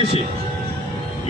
ಖಂಡಿಸಿ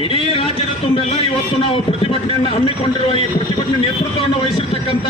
ಇಡೀ ರಾಜ್ಯದ ತುಂಬೆಲ್ಲ ಇವತ್ತು ನಾವು ಪ್ರತಿಭಟನೆಯನ್ನು ಹಮ್ಮಿಕೊಂಡಿರುವ ಈ ಪ್ರತಿಭಟನೆ ನೇತೃತ್ವವನ್ನು ವಹಿಸಿರ್ತಕ್ಕಂಥ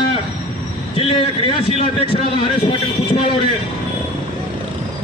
ಜಿಲ್ಲೆಯ ಕ್ರಿಯಾಶೀಲ ಅಧ್ಯಕ್ಷರಾದ ಆರ್.ಎಸ್. ಪಾಟೀಲ್ ಕುಚ್ಮಾಳ್ ಅವರೇ,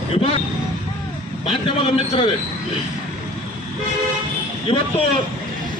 ವಿಭಾಗ ಮಾಧ್ಯಮದ ಮಿತ್ರರೇ, ಇವತ್ತು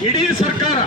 ಇಡೀ ಸರ್ಕಾರ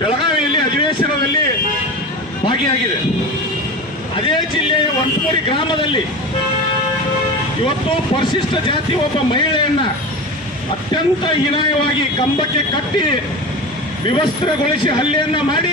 ಬೆಳಗಾವಿಯಲ್ಲಿ ಅಧಿವೇಶನದಲ್ಲಿ ಭಾಗಿಯಾಗಿದೆ. ಅದೇ ಜಿಲ್ಲೆಯ ವಂಟಮೂಡಿ ಗ್ರಾಮದಲ್ಲಿ ಇವತ್ತು ಪರಿಶಿಷ್ಟ ಜಾತಿ ಒಬ್ಬ ಮಹಿಳೆಯನ್ನ ಅತ್ಯಂತ ಹೀನಾಯವಾಗಿ ಕಂಬಕ್ಕೆ ಕಟ್ಟಿ ವಿವಸ್ತ್ರಗೊಳಿಸಿ ಹಲ್ಲೆಯನ್ನ ಮಾಡಿ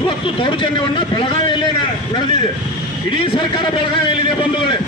ಇವತ್ತು ದೌರ್ಜನ್ಯವನ್ನ ಬೆಳಗಾವಿಯಲ್ಲೇ ನಡೆದಿದೆ. ಇಡೀ ಸರ್ಕಾರ ಬೆಳಗಾವಿಯಲ್ಲಿದೆ ಬಂಧುಗಳೇ.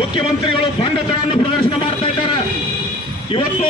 ಮುಖ್ಯಮಂತ್ರಿಗಳು ಬಂಡತನವನ್ನು ಪ್ರದರ್ಶನ ಮಾಡ್ತಾ ಇದ್ದಾರೆ. ಇವತ್ತು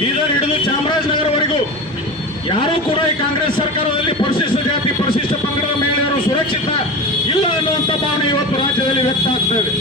ಬೀದರ್ ಹಿಡಿದು ಚಾಮರಾಜನಗರವರೆಗೂ ಯಾರೂ ಕೂಡ ಈ ಕಾಂಗ್ರೆಸ್ ಸರ್ಕಾರದಲ್ಲಿ ಪರಿಶಿಷ್ಟ ಜಾತಿ ಪರಿಶಿಷ್ಟ ಪಂಗಡದ ಮಹಿಳೆಯರು ಸುರಕ್ಷಿತ ಇಲ್ಲ ಅನ್ನುವಂಥ ಭಾವನೆ ಇವತ್ತು ರಾಜ್ಯದಲ್ಲಿ ವ್ಯಕ್ತ ಆಗ್ತಾ ಇದೆ.